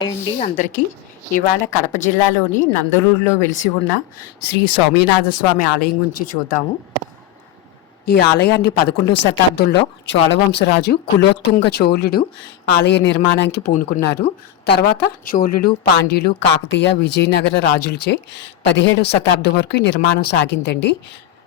Hi అండి అందరికీ. ఇవాళ కడప జిల్లాలోని నందలూరులో వెలిసి ఉన్న శ్రీ సోమనాథ స్వామి ఆలయం గురించి చూద్దాము. ఈ ఆలయాన్ని 11వ శతాబ్దంలో చోళవంశరాజు కులోత్తుంగ చోళుడు ఆలయ నిర్మాణానికి పూనుకున్నారు. తర్వాత చోళులు, పాండ్యులు, కాకతీయ, విజయనగర రాజులచే 17వ శతాబ్దం వరకు నిర్మాణం సాగిందండి.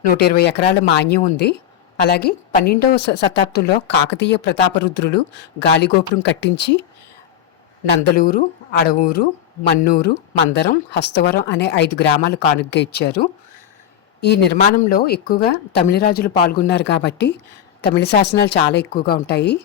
120 ఎకరాల మాన్యం ఉంది. అలాగే 12వ శతాబ్దంలో కాకతీయ ప్రతాపరుద్రులు గాలిగోపురం కట్టించి నందలూరు, అడవూరు, మన్నూరు, మందరం, హస్తవరం అనే 5 గ్రామాలు కానుగ్గా ఇచ్చారు. ఈ నిర్మాణంలో ఎక్కువగా తమిళ రాజులు పాల్గొన్నారు కాబట్టి తమిళ శాసనాలు చాలా ఎక్కువగా ఉంటాయి.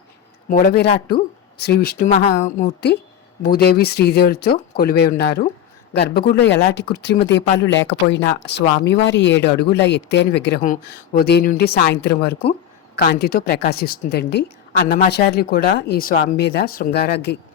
మూల విరాట్టు శ్రీ విష్ణు మహామూర్తి, భూదేవి, శ్రీదేవులతో కొలువై ఉన్నారు. గర్భగుడిలో ఎలాంటి కృత్రిమ దీపాలు లేకపోయినా స్వామివారి 7 అడుగుల ఎత్తైన విగ్రహం ఉదయం నుండి సాయంత్రం వరకు కాంతితో ప్రకాశిస్తుందండి. అన్నమాచార్యులు కూడా ఈ స్వామి మీద శృంగార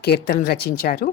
కీర్తనలు రచించారు.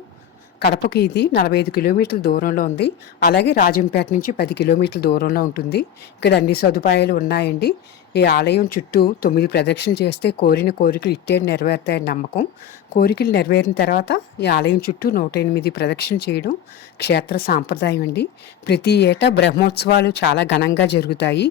కడపకి ఇది 45 కిలోమీటర్ల దూరంలో ఉంది. అలాగే రాజంపేట నుంచి 10 కిలోమీటర్ల దూరంలో ఉంటుంది. ఇక్కడ అన్ని సదుపాయాలు ఉన్నాయండి. ఈ ఆలయం చుట్టూ 9 ప్రదక్షిణలు చేస్తే కోరిన కోరికలు ఇట్టే నెరవేరుతాయని నమ్మకం. కోరికలు నెరవేరిన తర్వాత ఈ ఆలయం చుట్టూ 108 ప్రదక్షిణలు చేయడం క్షేత్ర సాంప్రదాయం అండి. ప్రతి ఏటా బ్రహ్మోత్సవాలు చాలా ఘనంగా జరుగుతాయి.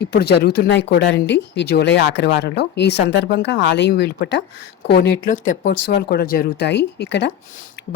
ఇప్పుడు జరుగుతున్నాయి కూడా అండి ఈ జూలై ఆఖరి వారంలో. ఈ సందర్భంగా ఆలయం వెలుపట కోనేటిలో తెప్పోత్సవాలు కూడా జరుగుతాయి. ఇక్కడ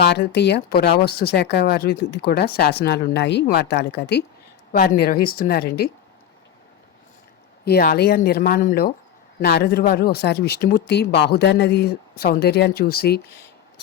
భారతీయ పురావస్తు శాఖ వారిది కూడా శాసనాలు ఉన్నాయి. వారి తాలూకాది వారు నిర్వహిస్తున్నారండి. ఈ ఆలయ నిర్మాణంలో నారదుడు వారు ఒకసారి విష్ణుమూర్తి బాహుదా నది సౌందర్యాన్ని చూసి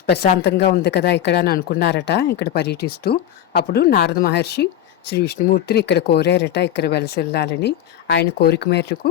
ప్రశాంతంగా ఉంది కదా ఇక్కడ అని అనుకున్నారట ఇక్కడ పర్యటిస్తూ. అప్పుడు నారద మహర్షి శ్రీ విష్ణుమూర్తిని ఇక్కడ కోరారట ఇక్కడ వెలసిల్లాలని. ఆయన కోరిక మేరకు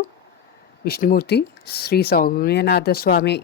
విష్ణుమూర్తి శ్రీ సౌమ్యనాథ స్వామి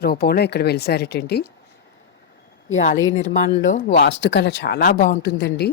రూపంలో ఇక్కడ వెలిసారటండి. ఈ ఆలయ నిర్మాణంలో వాస్తుకళ చాలా బాగుంటుందండి.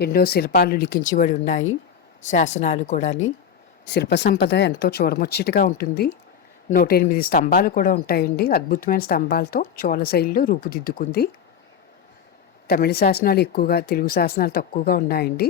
ఎన్నో శిల్పాలు లిఖించబడి ఉన్నాయి, శాసనాలు కూడాని. శిల్ప సంపద ఎంతో చూడముచ్చటగా ఉంటుంది. 108 స్తంభాలు కూడా ఉంటాయండి. అద్భుతమైన స్తంభాలతో చోళ శైలిలో రూపుదిద్దుకుంది. తమిళ శాసనాలు ఎక్కువగా, తెలుగు శాసనాలు తక్కువగా ఉన్నాయండి.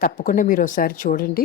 తప్పకుండా మీరు ఒకసారి చూడండి.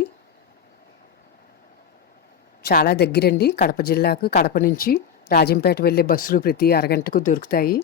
చాలా దగ్గరండి కడప జిల్లాకు. కడప నుంచి రాజంపేట వెళ్ళే బస్సులు ప్రతి అరగంటకు దొరుకుతాయి.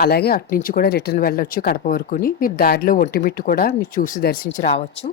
అలాగే అటు నుంచి కూడా రిటర్న్ వెళ్ళొచ్చు కడప వరకుని. మీరు దారిలో ఒంటిమిట్టు కూడా మీరు చూసి దర్శించి రావచ్చు.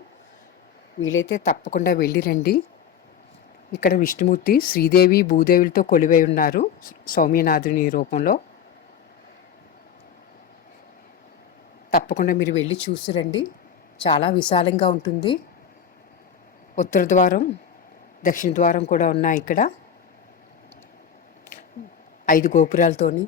వీలైతే తప్పకుండా వెళ్ళి రండి. ఇక్కడ విష్ణుమూర్తి శ్రీదేవి, భూదేవులతో కొలువై ఉన్నారు సౌమ్యనాథుని రూపంలో. తప్పకుండా మీరు వెళ్ళి చూసి రండి. చాలా విశాలంగా ఉంటుంది. ఉత్తర ద్వారం, దక్షిణ ద్వారం కూడా ఉన్నాయి ఇక్కడ. 5 గోపురాలతోని,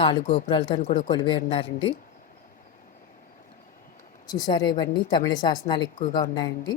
4 గోపురాలతో కూడా కొలువై ఉన్నారండి. చూసారా, ఇవన్నీ తమిళ శాసనాలు ఎక్కువగా ఉన్నాయండి.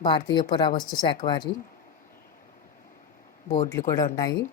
భారతీయ పురావస్తు శాఖ వారి బోర్డులు కూడా ఉన్నాయి.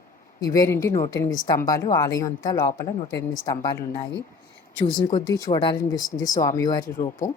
ఇవేనండి 108 స్తంభాలు. ఆలయం అంతా లోపల 108 స్తంభాలు ఉన్నాయి. చూసిన కొద్దీ చూడాలనిపిస్తుంది స్వామివారి రూపం.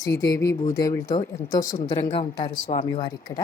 శ్రీదేవి, భూదేవులతో ఎంతో సుందరంగా ఉంటారు స్వామివారి ఇక్కడ.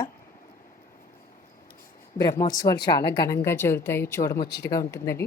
బ్రహ్మోత్సవాలు చాలా ఘనంగా జరుగుతాయి, చూడముచ్చటగా ఉంటుందని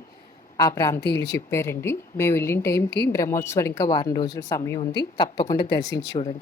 ఆ ప్రాంతీయులు చెప్పారండి. మేము వెళ్ళిన టైంకి బ్రహ్మోత్సవాలు ఇంకా వారం రోజుల సమయం ఉంది. తప్పకుండా దర్శించి చూడండి.